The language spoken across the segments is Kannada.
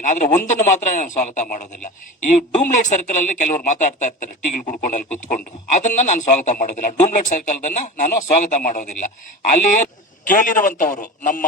ಮಾಡ್ತೀನಿ. ಆದ್ರೆ ಒಂದನ್ನು ಮಾತ್ರ ನಾನು ಸ್ವಾಗತ ಮಾಡೋದಿಲ್ಲ. ಈ ಡೂಮ್ಲೈಟ್ ಸರ್ಕಲ್ ಅಲ್ಲಿ ಕೆಲವರು ಮಾತಾಡ್ತಾ ಇರ್ತಾರೆ ಟೀಗಳು ಕುಡ್ಕೊಂಡು ಅಲ್ಲಿ ಕುತ್ಕೊಂಡು, ಅದನ್ನ ನಾನು ಸ್ವಾಗತ ಮಾಡೋದಿಲ್ಲ. ಡೂಮ್ಲೈಟ್ ಸರ್ಕಲ್ ನಾನು ಸ್ವಾಗತ ಮಾಡೋದಿಲ್ಲ. ಅಲ್ಲಿ ಕೇಳಿರುವಂತವರು ನಮ್ಮ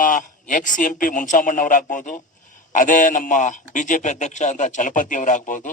ಎಕ್ಸ್ MP ಮುನ್ಸಾಮಣ್ಣವರಾಗ್ಬೋದು, ಅದೇ ನಮ್ಮ ಬಿಜೆಪಿ ಅಧ್ಯಕ್ಷ ಅಂತ ಚಲಪತಿ ಅವರಾಗ್ಬೋದು,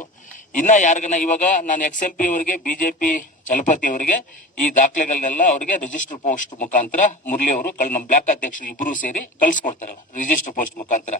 ಇನ್ನ ಯಾರಿಗನ ಇವಾಗ ನಾನು XMP ಅವರಿಗೆ ಬಿಜೆಪಿ ಚಲಪತಿ ಅವರಿಗೆ ಈ ದಾಖಲೆಗಳನ್ನೆಲ್ಲ ಅವರಿಗೆ ರಿಜಿಸ್ಟರ್ ಪೋಸ್ಟ್ ಮುಖಾಂತರ ಮುರಳಿ ಅವರು ನಮ್ಮ ಬ್ಲಾಕ್ ಅಧ್ಯಕ್ಷರು ಇಬ್ರು ಸೇರಿ ಕಳ್ಸಿಕೊಡ್ತಾರೆ ರಿಜಿಸ್ಟರ್ ಪೋಸ್ಟ್ ಮುಖಾಂತರ.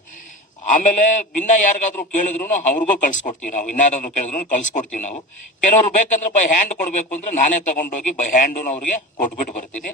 ಆಮೇಲೆ ಇನ್ನ ಯಾರಿಗಾದ್ರೂ ಕೇಳಿದ್ರು ಅವ್ರಿಗೂ ಕಳ್ಸಿಕೊಡ್ತೀವಿ ನಾವು. ಇನ್ನಾರಾದ್ರೂ ಕೇಳಿದ್ರು ಕಳ್ಸಿಕೊಡ್ತೀವಿ ನಾವು. ಕೆಲವರು ಬೇಕಂದ್ರೆ ಬೈ ಹ್ಯಾಂಡ್ ಕೊಡ್ಬೇಕು ಅಂದ್ರೆ ನಾನೇ ತಗೊಂಡೋಗಿ ಬೈ ಹ್ಯಾಂಡ್ ಅವ್ರಿಗೆ ಕೊಟ್ಬಿಟ್ಟು ಬರ್ತೀನಿ.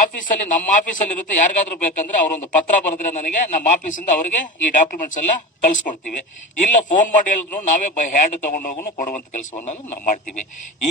ಆಫೀಸಲ್ಲಿ ನಮ್ಮ ಆಫೀಸಲ್ಲಿ ಇರುತ್ತೆ. ಯಾರಿಗಾದ್ರೂ ಬೇಕಂದ್ರೆ ಅವರೊಂದು ಪತ್ರ ಬರೆದ್ರೆ ನನಗೆ ನಮ್ಮ ಆಫೀಸಿಂದ ಅವರಿಗೆ ಈ ಡಾಕ್ಯುಮೆಂಟ್ಸ್ ಎಲ್ಲ ಕಳ್ಸಿಕೊಡ್ತೀವಿ. ಇಲ್ಲ ಫೋನ್ ಮಾಡಿ ಹೇಳಿದ್ರು ನಾವೇ ಬೈ ಹ್ಯಾಂಡ್ ತಗೊಂಡೋಗು ಕೊಡುವಂತ ಕೆಲಸವನ್ನು ನಾವು ಮಾಡ್ತೀವಿ.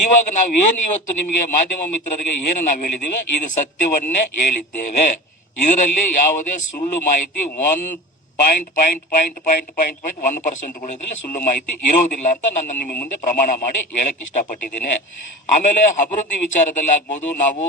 ಇವಾಗ ನಾವು ಏನು ಇವತ್ತು ನಿಮಗೆ ಮಾಧ್ಯಮ ಮಿತ್ರರಿಗೆ ಏನು ನಾವು ಹೇಳಿದೀವಿ, ಇದು ಸತ್ಯವನ್ನೇ ಹೇಳಿದ್ದೇವೆ. ಇದರಲ್ಲಿ ಯಾವುದೇ ಸುಳ್ಳು ಮಾಹಿತಿ 1% ಕೂಡ ಇದ್ರಲ್ಲಿ ಸುಳ್ಳು ಮಾಹಿತಿ ಇರೋದಿಲ್ಲ ಅಂತ ನಾನು ನಿಮ್ಮ ಮುಂದೆ ಪ್ರಮಾಣ ಮಾಡಿ ಹೇಳಕ್ ಇಷ್ಟಪಟ್ಟಿದ್ದೀನಿ. ಆಮೇಲೆ ಅಭಿವೃದ್ಧಿ ವಿಚಾರದಲ್ಲಿ ಆಗ್ಬೋದು, ನಾವು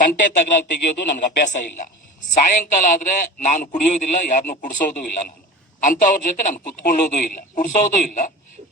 ತಂಟೆ ತಗರಾಲ್ ತೆಗೆಯೋದು ನನ್ಗೆ ಅಭ್ಯಾಸ ಇಲ್ಲ. ಸಾಯಂಕಾಲ ಆದ್ರೆ ನಾನು ಕುಡಿಯೋದಿಲ್ಲ, ಯಾರನ್ನು ಕುಡಿಸೋದು ಇಲ್ಲ. ನಾನು ಅಂತವ್ರ ಜೊತೆ ನಾನು ಕುತ್ಕೊಳ್ಳೋದು ಇಲ್ಲ, ಕುಡಿಸೋದು ಇಲ್ಲ,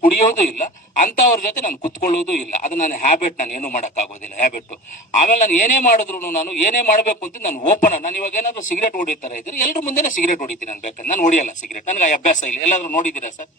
ಕುಡಿಯೋದು ಇಲ್ಲ, ಅಂತವ್ರ ಜೊತೆ ನಾನು ಕುತ್ಕೊಳ್ಳೋದು ಇಲ್ಲ. ಅದು ನನ್ನ ಹ್ಯಾಬಿಟ್, ನಾನು ಏನು ಮಾಡೋಕ್ಕಾಗೋದಿಲ್ಲ ಹ್ಯಾಬಿಟ್. ಆಮೇಲೆ ನಾನು ಏನೇ ಮಾಡಿದ್ರು ನಾನು ಏನೇ ಮಾಡಬೇಕು ಅಂತ ನಾನು ಓಪನ್. ನಾನು ಇವಾಗ ಏನಾದ್ರು ಸಿಗರೇಟ್ ಹೊಡಿತಾರೆ ಇದ್ರೆ ಎಲ್ಲರ ಮುಂದೆನೇ ಸಿಗರೇಟ್ ಹೊಡಿತೀನಿ. ನಾನು ಬೇಕಂದ್ರೆ ನಾನು ಹೊಡಿಯಲ್ಲ ಸಿಗರೇಟ್, ನನಗೆ ಆ ಅಭ್ಯಾಸ ಇಲ್ಲ. ಎಲ್ಲಾದ್ರೂ ನೋಡಿದ್ದೀರಾ ಸರ್?